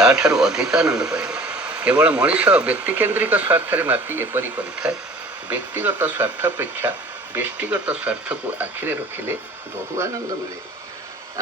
ତାଠାରୁ ଅଧିକ ଆନନ୍ଦ ପାଇବ। କେବଳ ମଣିଷ ବ୍ୟକ୍ତିକେନ୍ଦ୍ରିକ ସ୍ୱାର୍ଥରେ ମାତି ଏପରି କରିଥାଏ। ବ୍ୟକ୍ତିଗତ ସ୍ୱାର୍ଥ ଅପେକ୍ଷା ବ୍ୟକ୍ତିଗତ ସ୍ୱାର୍ଥକୁ ଆଖିରେ ରଖିଲେ ବହୁ ଆନନ୍ଦ ମିଳେ।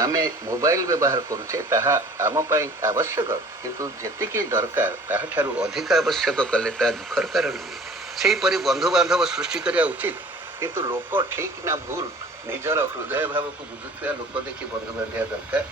ଆମେ ମୋବାଇଲ ବ୍ୟବହାର କରୁଛେ, ତାହା ଆମ ପାଇଁ ଆବଶ୍ୟକ, କିନ୍ତୁ ଯେତିକି ଦରକାର ତାହାଠାରୁ ଅଧିକ ଆବଶ୍ୟକ କଲେ ତାହା ଦୁଃଖର କାରଣ ହୁଏ। ସେହିପରି ବନ୍ଧୁବାନ୍ଧବ ସୃଷ୍ଟି କରିବା ଉଚିତ, କିନ୍ତୁ ଲୋକ ଠିକ୍ ନା ଭୁଲ ନିଜର ହୃଦୟ ଭାବକୁ ବୁଝୁଥିବା ଲୋକ ଦେଖି ବନ୍ଧୁ ବାନ୍ଧିବା ଦରକାର।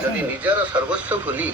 ଯଦି ନିଜର ସର୍ବସ୍ୱ ଭୁଲି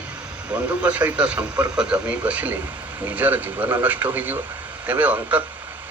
ବନ୍ଧୁଙ୍କ ସହିତ ସମ୍ପର୍କ ଜମେଇ ବସିଲେ ନିଜର ଜୀବନ ନଷ୍ଟ ହୋଇଯିବ। ତେବେ ଅନ୍ତତଃ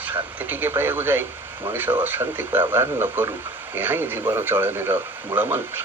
ଶାନ୍ତି ଟିକେ ପାଇବାକୁ ଯାଇ ମଣିଷ ଅଶାନ୍ତିକୁ ଆହ୍ୱାନ ନ କରୁ, ଏହା ହିଁ ଜୀବନ ଚଳନୀର ମୂଳ ମନ୍ତ୍ର।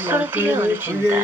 ଶୁଣୁଥିଲେ ଅନୁଚିନ୍ତା,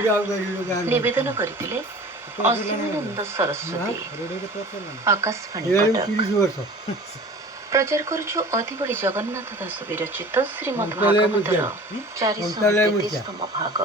ନିବେଦନ କରିଥିଲେ ଅସୀମାନନ୍ଦ ସରସ୍ୱତୀ, ଆକାଶବାଣୀ କଟକ। ପ୍ରଚାର କରୁଛୁ ଅଧିବଳି ଜଗନ୍ନାଥ ଦାସ ବିରଚିତ ଶ୍ରୀମଦ୍ ଭାଗବତର 433ତମ ଭାଗ।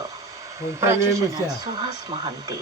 ପ୍ରଯୋଜନା ସୁହାସ ମହାନ୍ତି।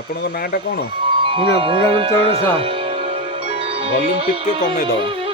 ଆପଣଙ୍କ ନାଁଟା କ'ଣ? ଭୋଲାଚରଣ ସାହା। ଭଲ୍ୟୁମ୍ ଟିକେ କମେଇ ଦେବା।